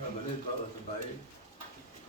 Rabbanit Baal HaBayit,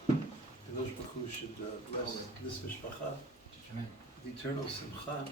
Kadosh Baruch Hu should bless this mishpacha, the eternal simcha,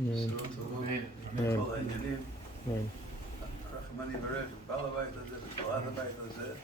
Sarot Tolot, Kol HaInyanim, Rachmani Barech, Baal HaBayit Hazeh, Baal HaBayit Hazeh,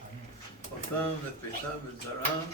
Otam et Beitam et Zaram,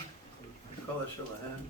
Kol Asher Lahem,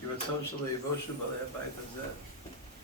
Yiratzon Shalei Yivoshu Baalei HaBayit Hazeh,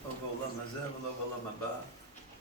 Lo B'olam Hazeh v'lo b'olam haba,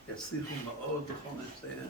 יצליחו מאוד בכל נכסיהם,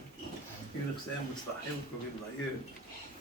יהיו נכסיהם מוצלחים וקרובים לעיר,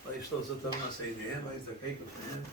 לא ישלוט אותם מעשה ידיהם, ויזדקק לפניהם,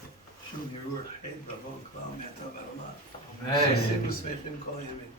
שום הרהור חטא ועוון כלל מעתה ועד עולם. שעושים ושמחים כל הימים.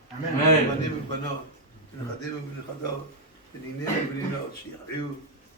בנים ובנות, נכדים ונכדות, ונינים ובנינות, שיחיו,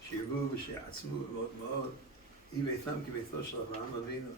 שירבו ושיעצמו ועוד מאוד. יהי ביתם כביתו של אברהם אבינו.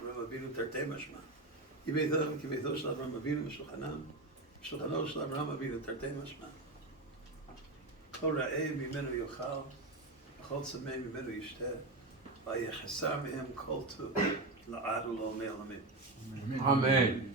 אברהם אבינו תרתי משמע. יהי ביתם כביתו של אברהם אבינו בשולחנם. שולחנו של אברהם אבינו תרתי משמע. כל רעב ממנו יאכל, וכל צמא ממנו ישתה, ויחסר מהם כל טוב, לעד ולעולמי עולמים. Amen.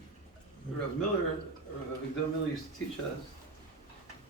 Rav Avigdor Miller used to teach us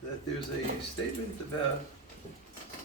that there's a statement about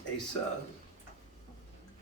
Esav,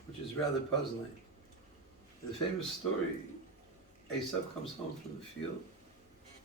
which is rather puzzling. In the famous story, Esav comes home from the field,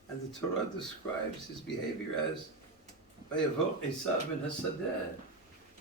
and the Torah describes his behavior as Vayavok Esav ben Hasadeh,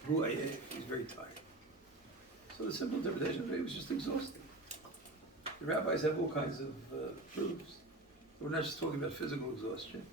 hu ayef. He's very tired. So the simple interpretation of it was just exhausting. The rabbis have all kinds of proofs. We're not just talking about physical exhaustion,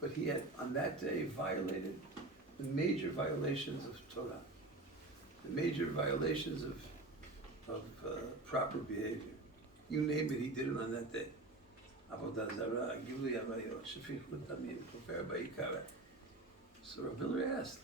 but he had on that day violated the major violations of Torah, the major violations of proper behavior. You name it, he did it on that day. Avodah Zarah, Gilui Arayot, Shefichut Damim, Kofer Ba'ikara. So Rav Miller asked,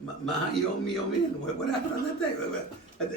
Ma Yom Yomin, what happened on that day?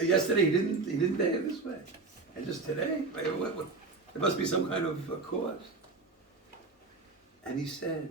Yesterday he didn't behave this way, and just today, there must be some kind of cause. And he said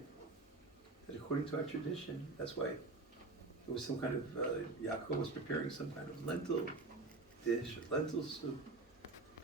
that according to our tradition, that's why there was some kind of Yaakov was preparing some kind of lentil dish, lentil soup,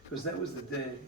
because that was the day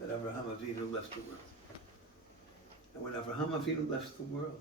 that Avraham Avinu left the world. And when Avraham Avinu left the world,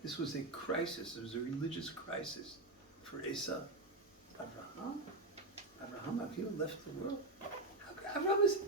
this was a crisis. It was a religious crisis for Esau. Avraham Avinu left the world. Avraham is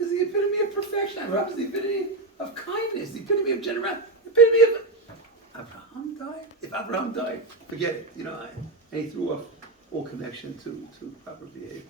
the epitome of perfection. Avraham is the epitome of kindness, the epitome of generosity, the epitome of... Avraham died? If Avraham died, forget it. And he threw off all connection to proper behavior.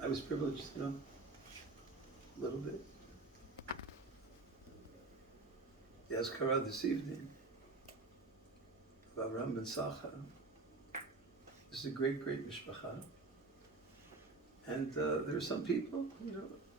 I was privileged, a little bit. The Azkara this evening of Avraham ben Sacha. This is a great, great mishpacha. And there are some people,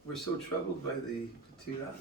we're so troubled by the tirah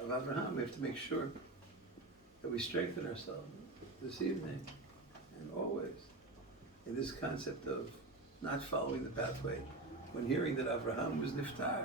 of Avraham. We have to make sure that we strengthen ourselves this evening and always in this concept of not following the pathway. When hearing that Avraham was niftar,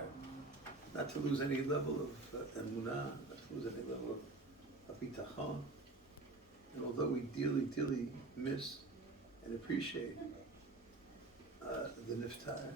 not to lose any level of emunah, not to lose any level of bitachon. And although we dearly miss and appreciate the niftar,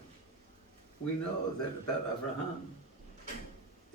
we know that about Avraham,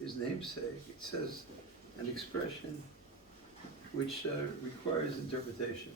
his namesake, it says an expression which requires interpretation.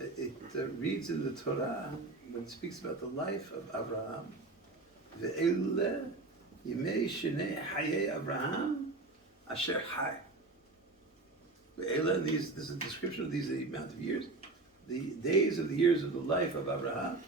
It reads in the Torah, when it speaks about the life of Avraham, Ve'ele yimei shenei hayei Avraham asher chai. Ve'ele, this is a description of these amount of years, the days of the years of the life of Avraham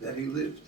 that he lived.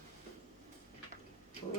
Of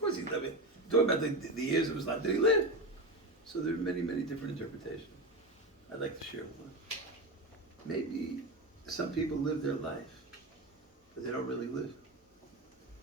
course he lived. Talking about the years of his life that he lived. So there are many different interpretations. I'd like to share one. Maybe some people live their life, but they don't really live.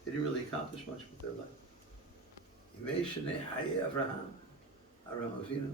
They didn't really accomplish much with their life. Yimei shenei hayei Avraham, Avraham Avinu,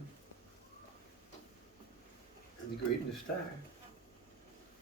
and the great niftar,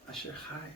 asher chai.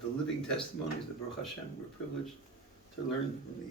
The living testimonies, the Baruch Hashem, we're privileged to learn from the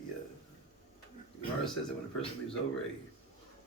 Gemara says that when a person leaves over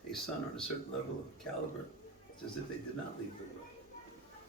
a son on a certain level of caliber, it's as if they did not leave the world.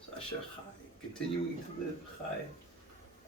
So Asher Chai, continuing to live, Chai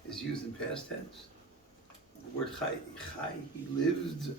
is used in past tense. The word Chai, he lived,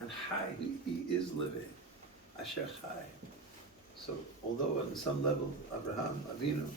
and Chai, he is living. Asher Chai. So although on some level Avraham Avinu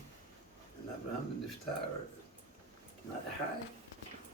Abraham niftar, not high.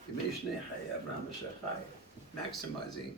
Abraham Shachai, maximizing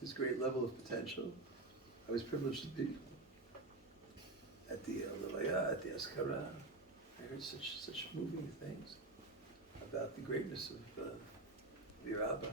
his great level of potential. I was privileged to be at the Levaya, at the Azkara. I heard such moving things about the greatness of your Abba,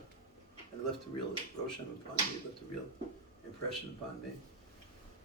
and it left a real roshan upon me. It left a real impression upon me.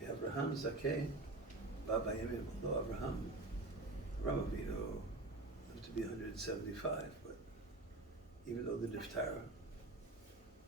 We have Abraham Zakein, Baba Yemim, although Abraham Avinu lived to be 175, but even though the Niftara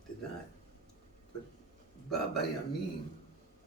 did not. But Baba Yamin,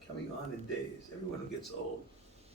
coming on in days. Everyone who gets old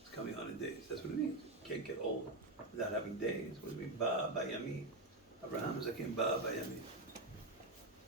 is coming on in days. That's what it means. You can't get old without having days. What does it mean? Baba Yamin. Abraham Zakim Baba Yamin.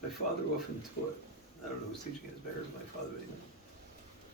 My father often taught, I don't know who's teaching it as better as my father, but anyway.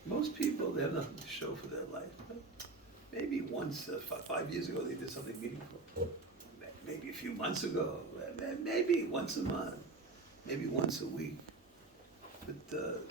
Most people, they have nothing to show for their life. But maybe once, 5 years ago, they did something meaningful. Maybe a few months ago, maybe once a month, maybe once a week. But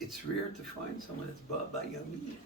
it's rare to find someone that's Baba Yamin,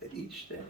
that each day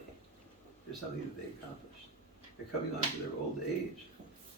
there's something that they accomplished. They're coming on to their old age.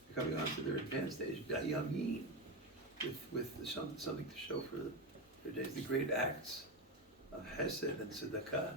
They're coming on to their advanced age, Yamin, with something to show for their days. The great acts of Hesed and Tzedakah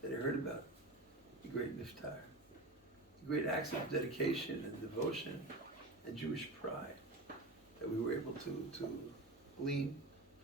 that I heard about, the great Niftar. Great acts of dedication and devotion and Jewish pride that we were able to glean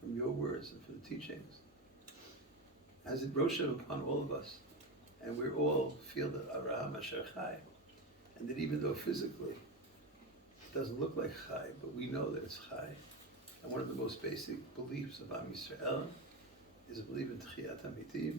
from your words and from the teachings. As it roshem upon all of us, and we all feel that Avraham Asher Chai, and that even though physically it doesn't look like Chai, but we know that it's Chai. And one of the most basic beliefs of Am Yisrael is a belief in Tchiyat HaMitim,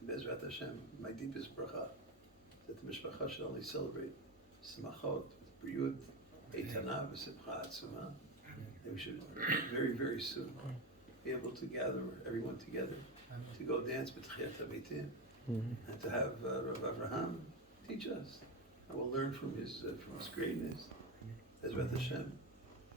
and Bezrat Hashem, my deepest bracha, that the Mishpacha should only celebrate Simachot, with Briyut, Eitana, V'Simcha Atzuma. And we should very, very soon be able to gather everyone together to go dance B'Tchiyat HaMitim, and to have Rav Avraham teach us. And we'll learn from his greatness. Bezrat Hashem,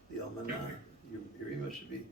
the Almanah, your Ima should be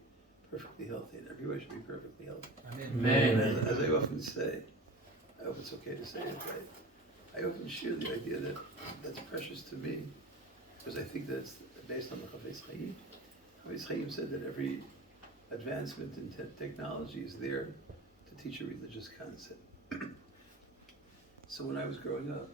perfectly healthy, and everybody should be perfectly healthy. Amen. As I often say, I hope it's okay to say it, right? I often share the idea that's precious to me, because I think that's based on the Chafetz Chaim. Chafetz Chaim said that every advancement in technology is there to teach a religious concept. So when I was growing up,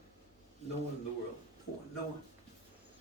no one in the world, no one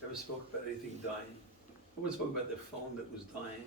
ever spoke about anything dying. No one spoke about their phone that was dying,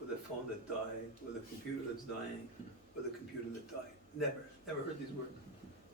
or the phone that died, or the computer that's dying, or the computer that died. Never heard these words.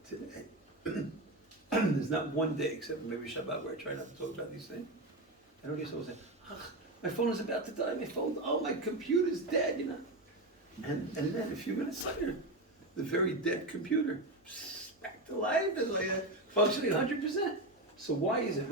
Today, there's not one day, except maybe Shabbat, where I try not to talk about these things. I don't hear someone say, my phone is about to die, my computer's dead, you know. And then a few minutes later, the very dead computer, back to life, is like functioning 100%. So why is it?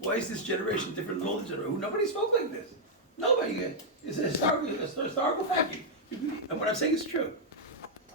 Why is this generation different than all the generation? Nobody spoke like this. Nobody. It's a historical fact. And what I'm saying is true.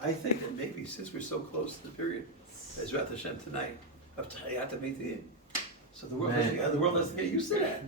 I think that maybe since we're so close to the period, Bezrat Hashem tonight, of Tchiyat HaMitim, so the world has to get used to that.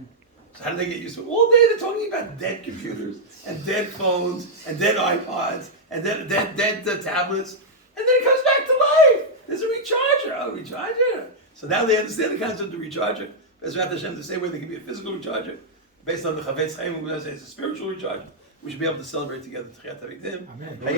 So how do they get used to it? All day they're talking about dead computers, and dead phones, and dead iPods, and dead tablets, and then it comes back to life. There's a recharger. Oh, recharger. So now they understand the concept of recharger. Bezrat Hashem, the same way there can be a physical recharger, based on the Chafetz Chaim, we're going to say it's a spiritual recharger. We should be able to celebrate together Tchiyat HaMitim. Amen. I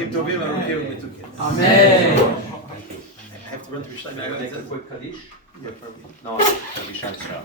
have to run through Shlomo. Take a quick Kaddish? Yeah, No, Kaddish and Shah.